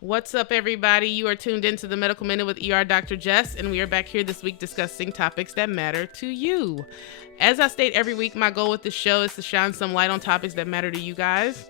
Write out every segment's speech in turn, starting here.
What's up, everybody? You are tuned into the Medical Minute with ER Dr. Jess, and we are back here this week discussing topics that matter to you. As I state every week, my goal with the show is to shine some light on topics that matter to you guys.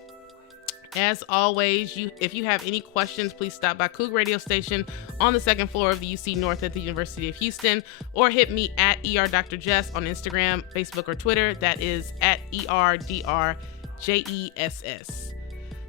As always, if you have any questions, please stop by Coug Radio Station on the second floor of the UC North at the University of Houston, or hit me at ER Dr. Jess on Instagram, Facebook, or Twitter. That is at ERDRJESS.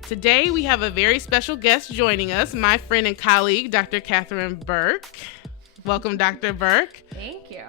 Today, we have a very special guest joining us, my friend and colleague, Dr. Catherine Burke. Welcome, Dr. Burke. Thank you.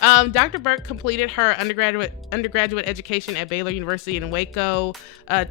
Dr. Burke completed her undergraduate education at Baylor University in Waco,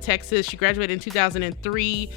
Texas. She graduated in 2003.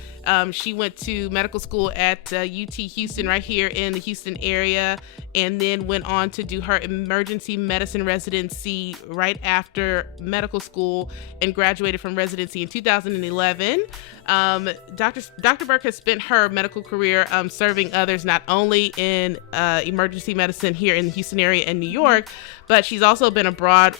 She went to medical school at UT Houston right here in the Houston area, and then went on to do her emergency medicine residency right after medical school and graduated from residency in 2011. Dr. Burke has spent her medical career serving others not only in emergency medicine here in the Houston area and New York, but she's also been abroad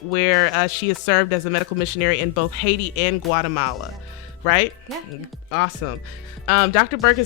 where she has served as a medical missionary in both Haiti and Guatemala, right? Yeah. Awesome. Dr. Burke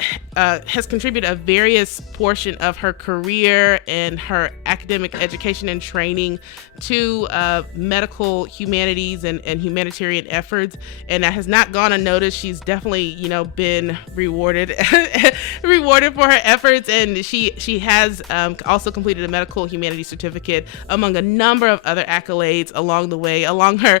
has contributed a various portion of her career and her academic education and training to medical humanities and humanitarian efforts, and that has not gone unnoticed. She's definitely, been rewarded for her efforts, and she has also completed a medical humanities certificate among a number of other accolades along the way, along her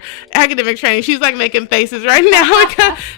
academic training. She's like making faces right now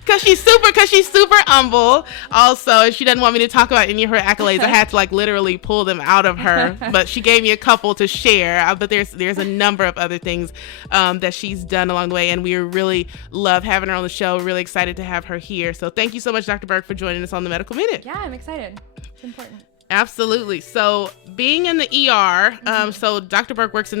because she's super humble. Also, and she doesn't want me to talk about any of her accolades. I had to literally pull them out of her, but she gave me a couple to share. But there's a number of other things that she's done along the way, and we really love having her on the show. Really excited to have her here. So thank you so much, Dr. Burke, for joining us on the Medical Minute. Yeah, I'm excited. It's important. Absolutely. So being in the ER, so Dr. Burke works in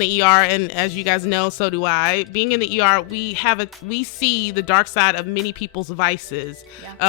the ER, and as you guys know, so do I. Being in the ER, we see the dark side of many people's vices,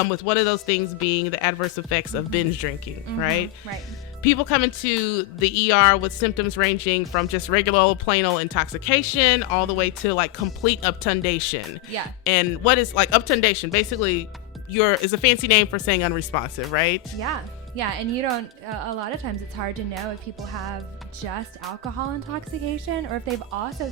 with one of those things being the adverse effects of binge drinking, right? Right. People come into the ER with symptoms ranging from just regular old plain old intoxication all the way to complete obtundation. Yeah. And what is obtundation? Basically, is a fancy name for saying unresponsive, right? Yeah. Yeah, and you don't, a lot of times it's hard to know if people have just alcohol intoxication or if they've also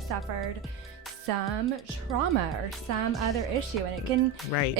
suffered some trauma or some other issue, and it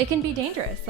can be dangerous.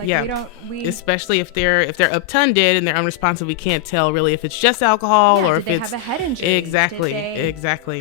Especially if they're obtunded and they're unresponsive, we can't tell really if it's just alcohol or if they have a head injury. Exactly.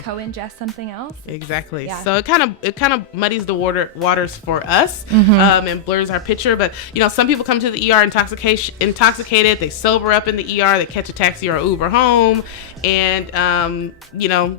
Co-ingest something else. Exactly. Yeah. So it kind of muddies the waters for us, and blurs our picture. But some people come to the ER intoxicated. They sober up in the ER. They catch a taxi or Uber home, and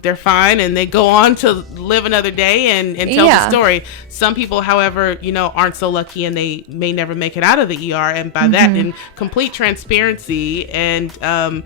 they're fine, and they go on to live another day and tell the story. Some people, however, aren't so lucky, and they may never make it out of the ER. And by that, in complete transparency and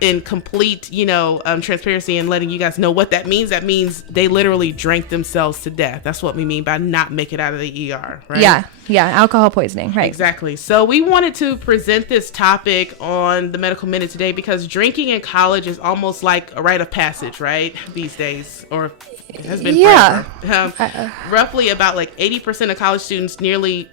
in complete, transparency and letting you guys know what that means they literally drank themselves to death. That's what we mean by not make it out of the ER, right? Yeah, alcohol poisoning, right? Exactly. So we wanted to present this topic on the Medical Minute today because drinking in college is almost like a rite of passage, right? These days, or it has been forever. Roughly about 80% of college students,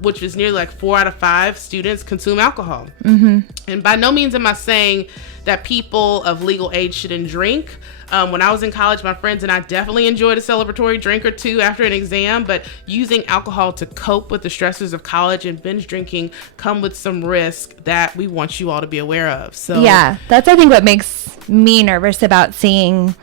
which is nearly 4 out of 5 students, consume alcohol. And by no means am I saying that people of legal age shouldn't drink. When I was in college, my friends and I definitely enjoyed a celebratory drink or two after an exam, but using alcohol to cope with the stresses of college and binge drinking come with some risk that we want you all to be aware of. So yeah, that's I think what makes me nervous about seeing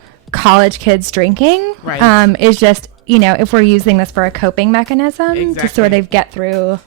college kids drinking, right. Is just, if we're using this for a coping mechanism to sort of get through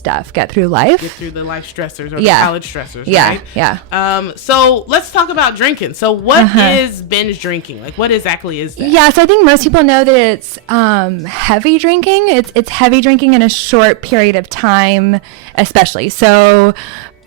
life. Get through the life stressors or the college stressors, right? Yeah. So let's talk about drinking. So what is binge drinking? What exactly is that? Yeah, so I think most people know that it's heavy drinking. It's heavy drinking in a short period of time, especially. So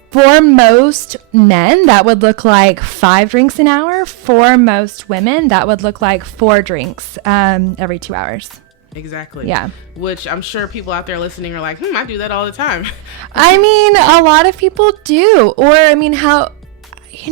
for most men, that would look like 5 drinks an hour. For most women, that would look like 4 drinks every 2 hours. Exactly. Yeah. Which I'm sure people out there listening are like, I do that all the time. I mean, a lot of people do. Or,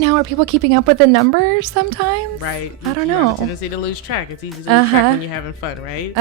are people keeping up with the numbers sometimes? Right. I don't You have know. a tendency to lose track. It's easy to lose track when you're having fun, right?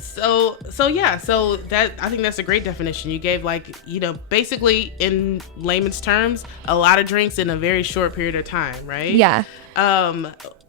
So that, I think that's a great definition. You gave, like, basically in layman's terms, a lot of drinks in a very short period of time, right? Yeah.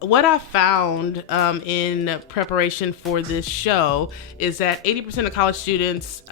What I found in preparation for this show is that 80% of college students,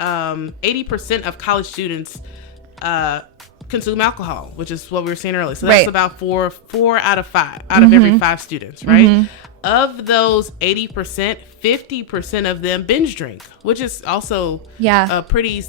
consume alcohol, which is what we were saying earlier. So that's about four out of five out of every 5 students, right? Of those 80%, 50% of them binge drink, which is also a pretty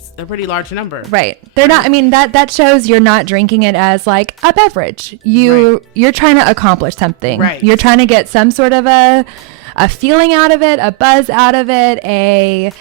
large number. Right. They're not, I mean, that shows you're not drinking it as like a beverage. You're trying to accomplish something. Right. You're trying to get some sort of a feeling out of it, a buzz out of it,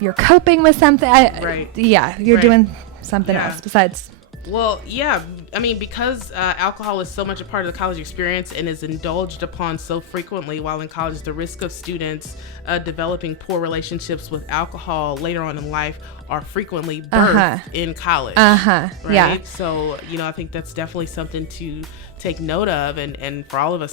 you're coping with something. You're doing something else besides. Well, yeah, I mean, because alcohol is so much a part of the college experience and is indulged upon so frequently while in college, the risk of students developing poor relationships with alcohol later on in life are frequently birthed in college. Right? Yeah. So, I think that's definitely something to take note of and for all of us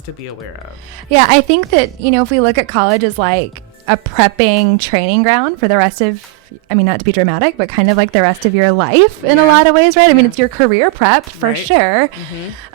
to be aware of. Yeah, I think that, if we look at college as like a prepping training ground for the rest of, not to be dramatic, but kind of like the rest of your life in a lot of ways, right? I mean, it's your career prep for sure.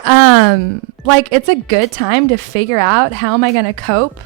Like, it's a good time to figure out, how am I going to cope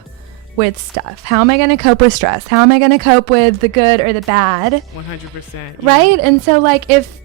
with stuff? How am I going to cope with stress? How am I going to cope with the good or the bad? 100%. Right? And so, like, if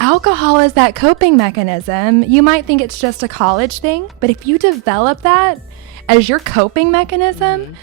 alcohol is that coping mechanism, you might think it's just a college thing, but if you develop that as your coping mechanism,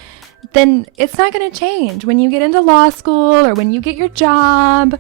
then it's not going to change when you get into law school or when you get your job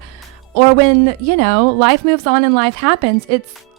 or when, life moves on and life happens.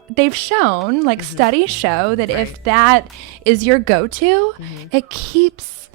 They've shown, like studies show that if that is your go-to, it keeps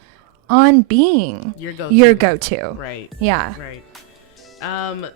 on being your go-to. Right. Yeah. Right.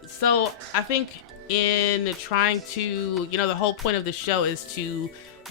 So I think in trying to, the whole point of the show is to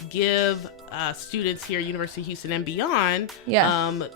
give students here at University of Houston and beyond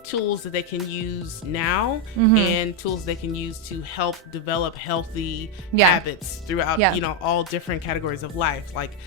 tools that they can use now and tools they can use to help develop healthy habits throughout all different categories of life, like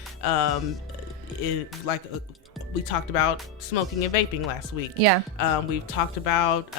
we talked about smoking and vaping last week. We've talked about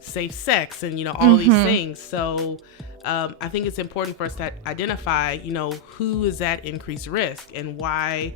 safe sex and all of these things. So I think it's important for us to identify, who is at increased risk and why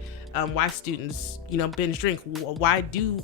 students, binge drink. Why do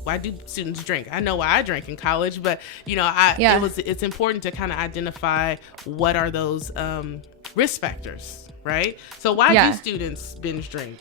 students drink? I know why I drank in college, but it's important to kind of identify what are those risk factors, right? So why do students binge drink?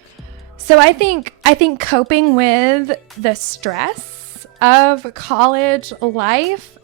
So I think coping with the stress of college life,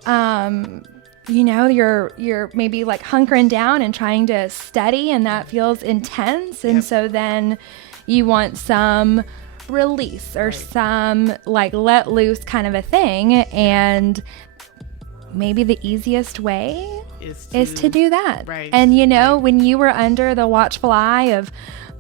you're maybe like hunkering down and trying to study, and that feels intense. And so then you want some release or some like let loose kind of a thing. And maybe the easiest way is to do that. Right. And when you were under the watchful eye of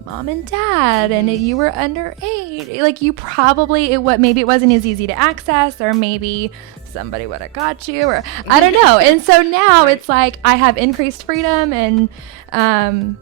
mom and dad and you were underage, like you probably, maybe it wasn't as easy to access, or maybe somebody would have got you, or I don't know. And so now it's like I have increased freedom, and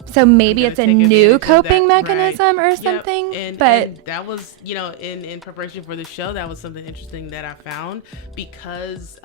so maybe it's a new coping mechanism or something. And that was, in preparation for the show, that was something interesting that I found, because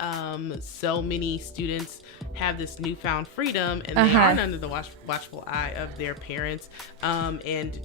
so many students have this newfound freedom and they aren't under the watchful eye of their parents, and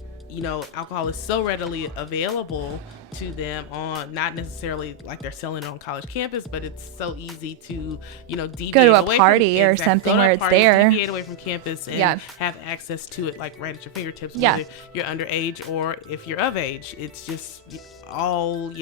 alcohol is so readily available to them on, not necessarily like they're selling it on college campus, but it's so easy to deviate go to a away party from, or something where it's there, deviate away from campus and have access to it like right at your fingertips, whether you're underage or if you're of age. It's just all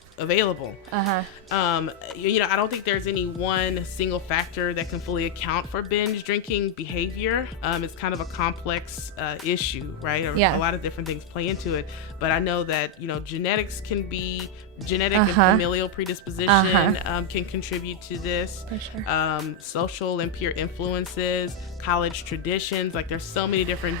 available. I don't think there's any one single factor that can fully account for binge drinking behavior. It's kind of a complex issue, right? A lot of different things play into it, but I know that genetics can be and familial predisposition can contribute to this. For sure. Social and peer influences, college traditions, like there's so many different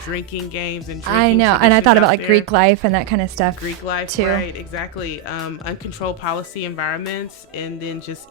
drinking games and drinking I know, and I thought about like there. Greek life and that kind of stuff. Greek life too. Right, exactly. Uncontrolled policy environments, and then just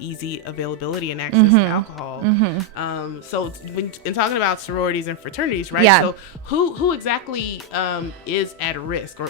easy availability and access to alcohol. So when in talking about sororities and fraternities, right? Yeah. So who exactly is at risk or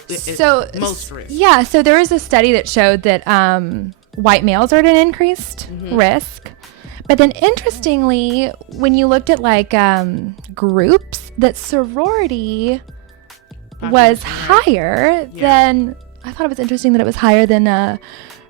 most risk? Yeah. So there was a study that showed that white males are at an increased risk. But then interestingly, when you looked at like groups, that sorority was higher than, I thought it was interesting that it was higher than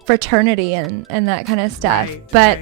fraternity and that kind of stuff. Right, but,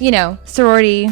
you know, sorority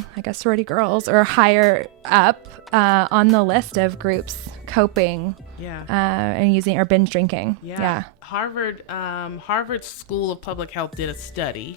girls are higher up on the list of groups coping and using or binge drinking. Yeah. Harvard School of Public Health did a study.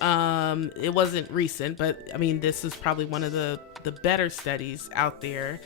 It wasn't recent, but I mean, this is probably one of the better studies out there.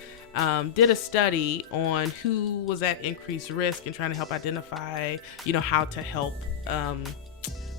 Did a study on who was at increased risk and trying to help identify, you know, how to help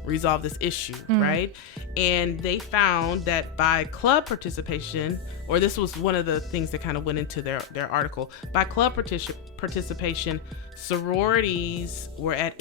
resolve this issue, right? And they found that by club participation, or this was one of the things that kind of went into their article, by club participation, sororities were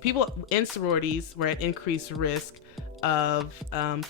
people in sororities were at increased risk of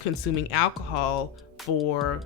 consuming alcohol for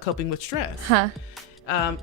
coping with stress. I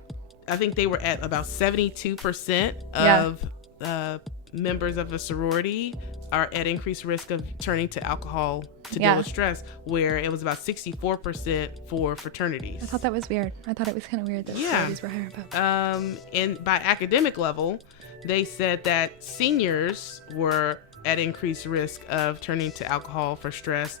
think they were at about 72% of members of a sorority are at increased risk of turning to alcohol to deal with stress, where it was about 64% for fraternities. I thought that was weird. I thought it was kind of weird that sororities were higher above. And by academic level, they said that seniors were at increased risk of turning to alcohol for stress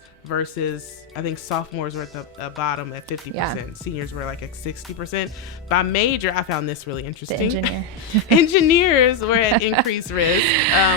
versus, I think sophomores were at the bottom at 50%. Seniors were like at 60%. By major, I found this really interesting. Engineers were at increased risk,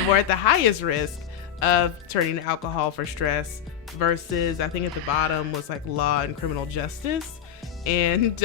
were at the highest risk of turning to alcohol for stress versus, I think at the bottom was like law and criminal justice. And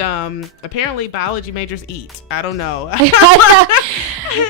apparently biology majors eat. I don't know.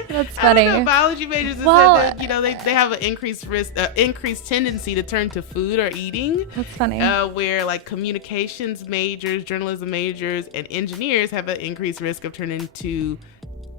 That's funny. I don't know. Biology majors said that, you know, they have an increased risk, increased tendency to turn to food or eating. That's funny. Where like communications majors, journalism majors, and engineers have an increased risk of turning to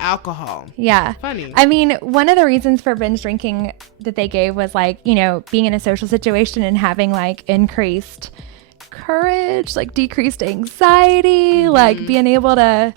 alcohol. Yeah. Funny. I mean, one of the reasons for binge drinking that they gave was like, you know, being in a social situation and having like increased courage, like decreased anxiety, like being able to,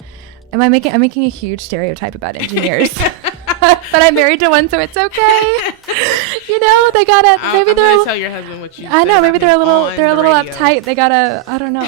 I'm making a huge stereotype about engineers. But I'm married to one, so it's okay. You know, they gotta, maybe they're, tell your husband what you I know, maybe they're a little radio. uptight. They gotta, I don't know.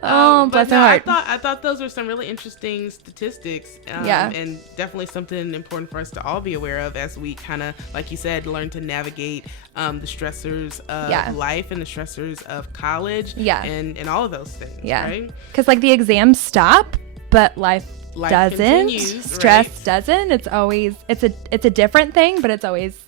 But, bless their heart. I thought those were some really interesting statistics. And definitely something important for us to all be aware of as we kind of, like you said, learn to navigate the stressors of life and the stressors of college. And all of those things. Right? Because like the exams stop, but life doesn't. Continues, stress doesn't. It's always, it's a different thing, but there's always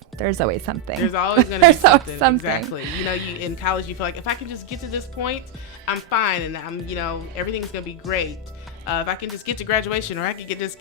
something. There's always going to be something. Something. Exactly. You know, in college, you feel like if I can just get to this point, I'm fine, and I'm, you know, everything's going to be great. If I can just get to graduation, or I can get to this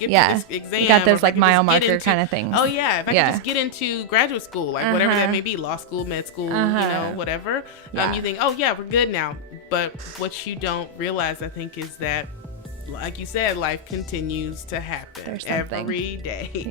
exam. You got those like mile marker kind of things. Oh yeah, if I can just get into graduate school, like whatever that may be, law school, med school, you know, whatever. You think, oh yeah, we're good now. But what you don't realize, I think, is that, like you said, life continues to happen every day.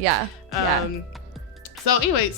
So anyway,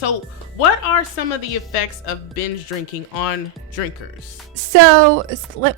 what are some of the effects of binge drinking on drinkers? So,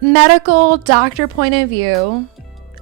medical doctor point of view,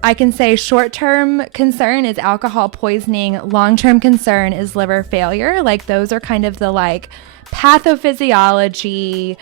I can say short-term concern is alcohol poisoning. Long-term concern is liver failure. Like those are kind of the like pathophysiology,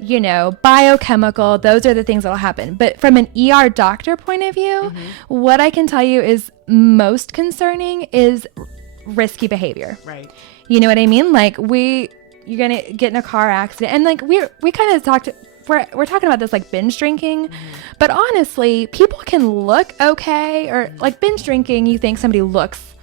you know, biochemical. Those are the things that will happen. But from an ER doctor point of view, what I can tell you is most concerning is risky behavior. Right. You know what I mean? Like you're gonna get in a car accident, and like we kind of talked. We're talking about this like binge drinking, but honestly, people can look okay, or like binge drinking, you think somebody looks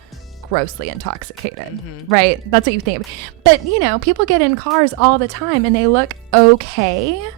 grossly intoxicated, right? That's what you think. But you know, people get in cars all the time and they look okay,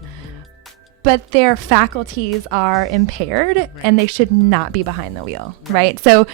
but their faculties are impaired and they should not be behind the wheel, right? So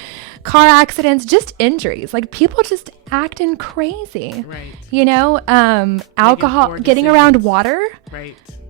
car accidents, just injuries, like people just acting crazy, you know, alcohol, getting around water,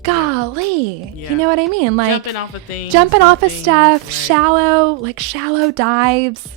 golly, you know what I mean? Like jumping off of stuff, shallow dives.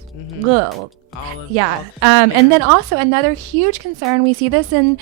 And then also another huge concern, we see this in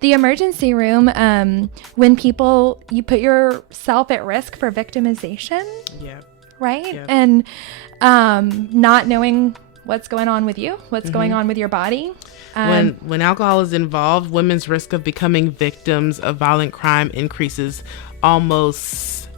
the emergency room, when you put yourself at risk for victimization. Yeah. Right. Yep. And not knowing what's going on with you, what's going on with your body. When alcohol is involved, women's risk of becoming victims of violent crime increases almost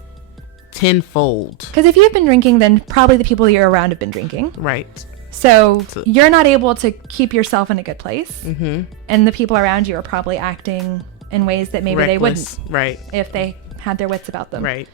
tenfold. Because if you've been drinking, then probably the people you're around have been drinking. Right. So you're not able to keep yourself in a good place. Mm-hmm. And the people around you are probably acting in ways that maybe Reckless. They wouldn't. Right. If they had their wits about them. Right.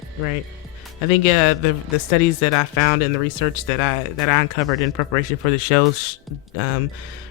I think the studies that I found and the research that I uncovered in preparation for the show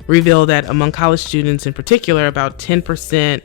reveal that among college students in particular, about 10%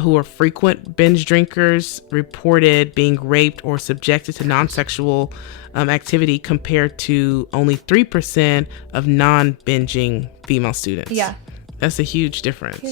who are frequent binge drinkers reported being raped or subjected to non-sexual activity, compared to only 3% of non-binging female students. Yeah. That's a huge difference.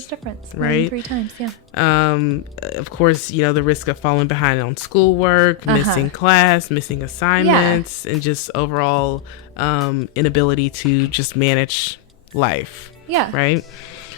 Right? 3 times, yeah. Of course, the risk of falling behind on schoolwork, missing class, missing assignments, and just overall inability to just manage life. Yeah. Right?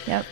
Yep.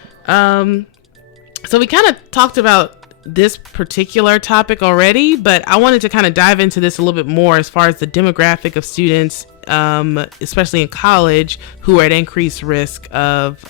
So we kind of talked about this particular topic already, but I wanted to kind of dive into this a little bit more as far as the demographic of students, especially in college, who are at increased risk of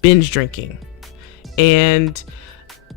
binge drinking. And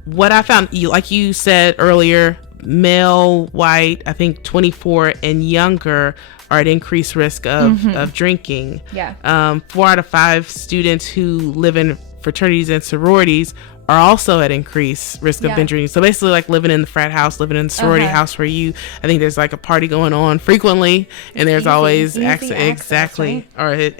what I found, like you said earlier, male, white, I think 24 and younger are at increased risk of drinking. Yeah. 4 out of 5 students who live in fraternities and sororities are also at increased risk of binge drinking. So basically, like living in the frat house, living in the sorority house, where I think there's like a party going on frequently, and there's always access, exactly, right?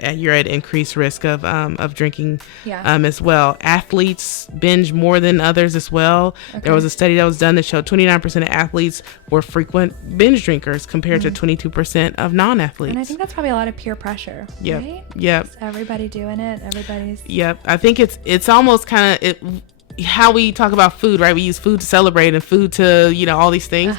Or you're at increased risk of drinking as well. Athletes binge more than others as well. Okay. There was a study that was done that showed 29% of athletes were frequent binge drinkers compared to 22% of non-athletes. And I think that's probably a lot of peer pressure. Yep. Right? Yep. Just everybody doing it. Everybody's. Yep. I think it's almost kind of how we talk about food, right? We use food to celebrate and food to, all these things.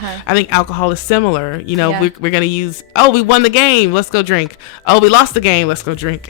I think alcohol is similar. We're going to use, we won the game, let's go drink. Oh, we lost the game, let's go drink.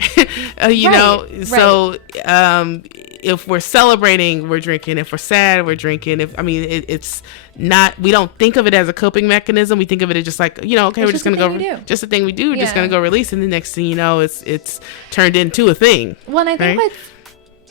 Right. So if we're celebrating, we're drinking. If we're sad, we're drinking. It's not, we don't think of it as a coping mechanism. We think of it as just like, okay, we're just going to go, just a thing we do. We're just going to go release. And the next thing you know, it's turned into a thing. Well, and I think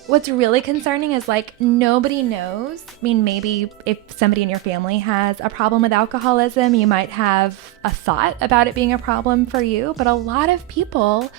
what's really concerning is like nobody knows. I mean, maybe if somebody in your family has a problem with alcoholism, you might have a thought about it being a problem for you. But a lot of people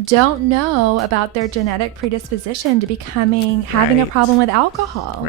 don't know about their genetic predisposition to having a problem with alcohol.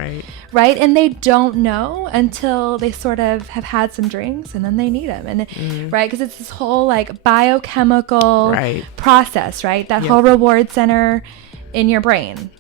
Right. And they don't know until they sort of have had some drinks and then they need them. And right. Because it's this whole like biochemical process, right? That whole reward center in your brain.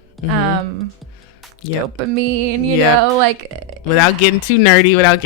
Dopamine, you know, like without getting too nerdy, I'm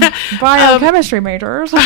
like, biochemistry majors. So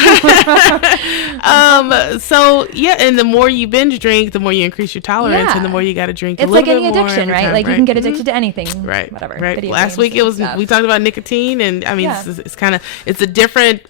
and the more you binge drink, the more you increase your tolerance, and the more you got to drink. It's a little like any bit more addiction, right? Like you can get addicted to anything, whatever. Right. Last week we talked about nicotine, and I mean it's a different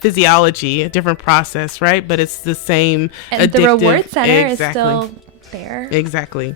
physiology, a different process, right? But it's the same. And the reward center is still there. Exactly.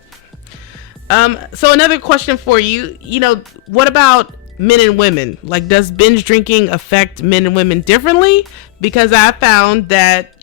So another question for you, what about men and women? Like, does binge drinking affect men and women differently? Because I found that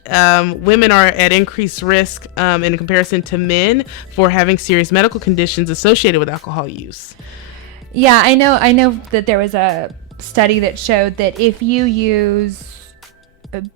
women are at increased risk in comparison to men for having serious medical conditions associated with alcohol use. Yeah, I know that there was a study that showed that if you use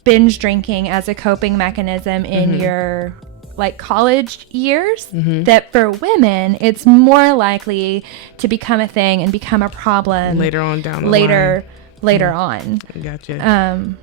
binge drinking as a coping mechanism in your like college years, that for women it's more likely to become a thing and become a problem later on down the line. Later on. Gotcha.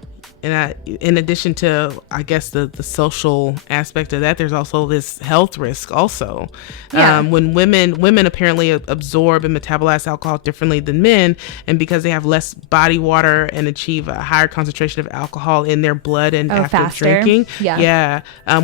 And in addition to, I guess, the social aspect of that, there's also this health risk also. When women apparently absorb and metabolize alcohol differently than men, and because they have less body water and achieve a higher concentration of alcohol in their blood and after faster. drinking,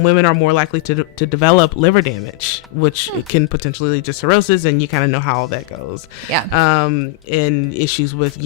women are more likely to develop liver damage, which can potentially lead to cirrhosis, and you kind of know how all that goes. And issues with,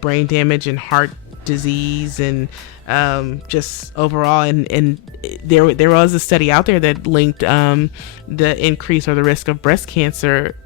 brain damage and heart disease and just overall. And there was a study out there that linked the increase or the risk of breast cancer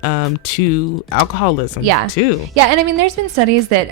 to alcoholism too. Yeah, and I mean, there's been studies that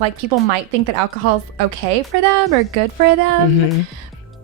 like people might think that alcohol's okay for them or good for them.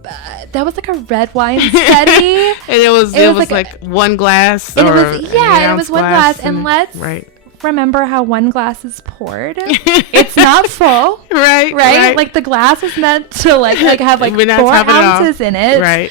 But that was like a red wine study. And it was like one glass and or it was one glass. And let's remember how one glass is poured. It's not full. Right? Like the glass is meant to like have like 4 ounces in it. Right.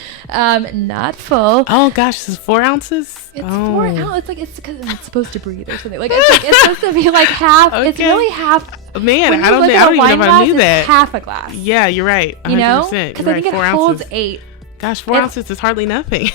Not full. Oh gosh, this is 4 ounces? It's 4 ounces. It's like, it's because it's supposed to breathe or something. Like it's supposed to be like half. Okay. It's really half. Man, I don't even know if I knew that. Half a glass. Yeah, you're right. 100%. You know? Because I think it holds 8. Gosh, 4 ounces is hardly nothing.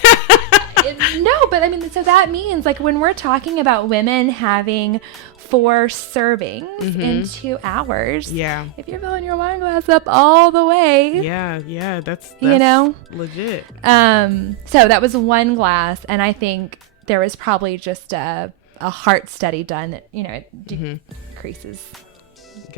No, but I mean, so that means like when we're talking about women having 4 servings in 2 hours. Yeah. If you're filling your wine glass up all the way. Yeah, that's you know, legit. So that was one glass, and I think there was probably just a heart study done that, you know, it decreases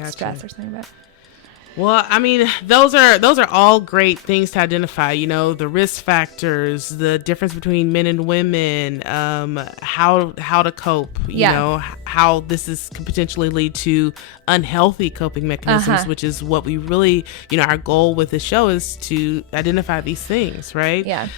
stress or something. But well, I mean, those are all great things to identify, you know, the risk factors, the difference between men and women, how to cope, you know, how this can potentially lead to unhealthy coping mechanisms, which is what we really, you know, our goal with the show is to identify these things, right? Yeah.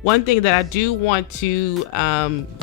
One thing that I do want to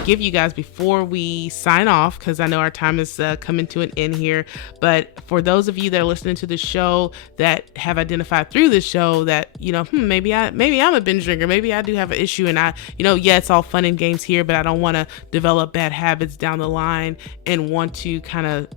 give you guys before we sign off, because I know our time is coming to an end here, but for those of you that are listening to the show that have identified through this show that, you know, maybe I'm a binge drinker, maybe I do have an issue, and I, you know, it's all fun and games here, but I don't want to develop bad habits down the line and want to kind of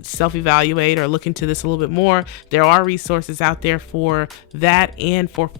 self-evaluate or look into this a little bit more. There are resources out there for that, and for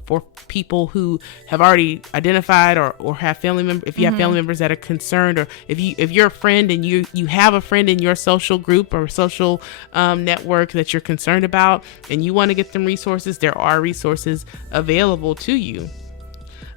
people who have already identified or have family members. If you have family members that are concerned, or if you're a friend and you have a friend in your social group or social network that you're concerned about and you want to get them resources, there are resources available to you.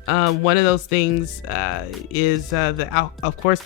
One of those things is of course,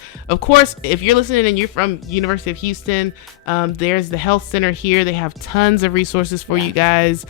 if you're listening and you're from University of Houston, there's the health center here. They have tons of resources for you guys.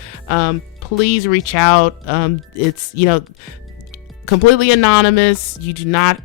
Please reach out. It's, you know, completely anonymous.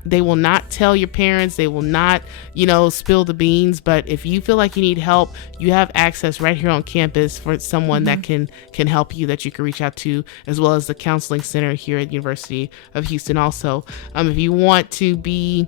They will not tell your parents. They will not, you know, spill the beans. But if you feel like you need help, you have access right here on campus for someone that can help you, that you can reach out to, as well as the counseling center here at University of Houston. Also, if you want to be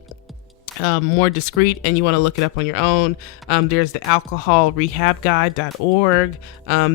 more discreet and you want to look it up on your own, there's the alcoholrehabguide.org.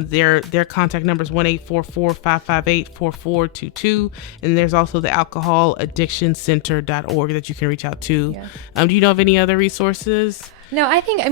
Their contact number is 1-844-558-4422, and there's also the alcoholaddictioncenter.org that you can reach out to. Do you know of any other resources? No, I think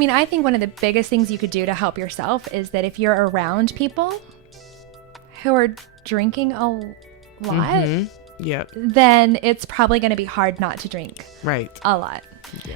one of the biggest things you could do to help yourself is that if you're around people who are drinking a lot, then it's probably going to be hard not to drink a lot.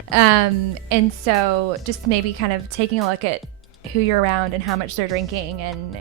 And so just maybe kind of taking a look at who you're around and how much they're drinking and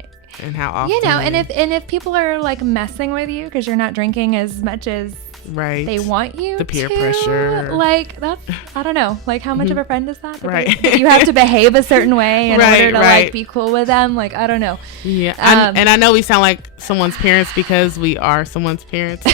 how often, you know, and if people are like messing with you because you're not drinking as much as they want you the peer to, pressure, like that's, I don't know, like how much of a friend is that? That you have to behave a certain way in order to like be cool with them. Like, I don't know. Yeah. And I know we sound like someone's parents because we are someone's parents.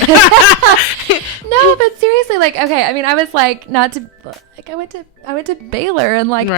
No, but seriously, like, okay, I mean, I was like, not to, like, I went to Baylor, and like,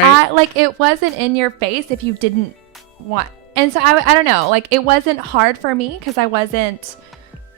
it wasn't in your face if you didn't want. And so I don't know, like, it wasn't hard for me because I wasn't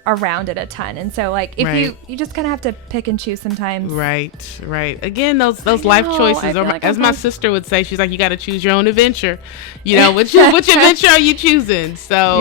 around it a ton. And so like, if you just kind of have to pick and choose sometimes. Right. Again, those life choices, or like as my sister would say, she's like, you got to choose your own adventure. You know, which adventure are you choosing? So,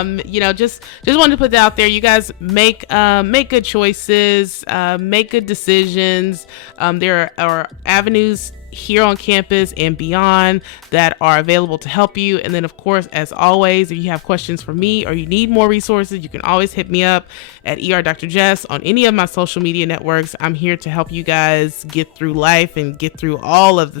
you know, just wanted to put that out there. You guys make good choices, make good decisions. There are avenues here on campus and beyond that are available to help you. And then, of course, as always, if you have questions for me or you need more resources, you can always hit me up at Dr. Jess on any of my social media networks. I'm here to help you guys get through life and get through all the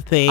things.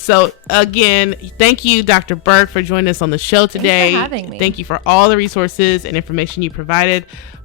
So again, thank you, Dr. Burke, for joining us on the show today. Thanks for having me. Thank you for all the resources and information you provided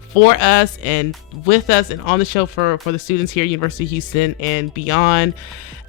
for us and with us and on the show for the students here at University of Houston and beyond.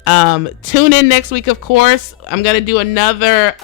Tune in next week, of course. I'm gonna do another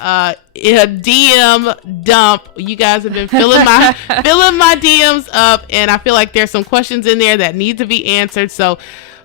DM dump. You guys have been filling my DMs up, and I feel like there's some questions in there that need to be answered. So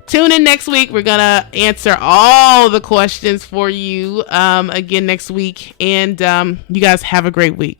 tune in next week. We're gonna answer all the questions for you again next week, and you guys have a great week.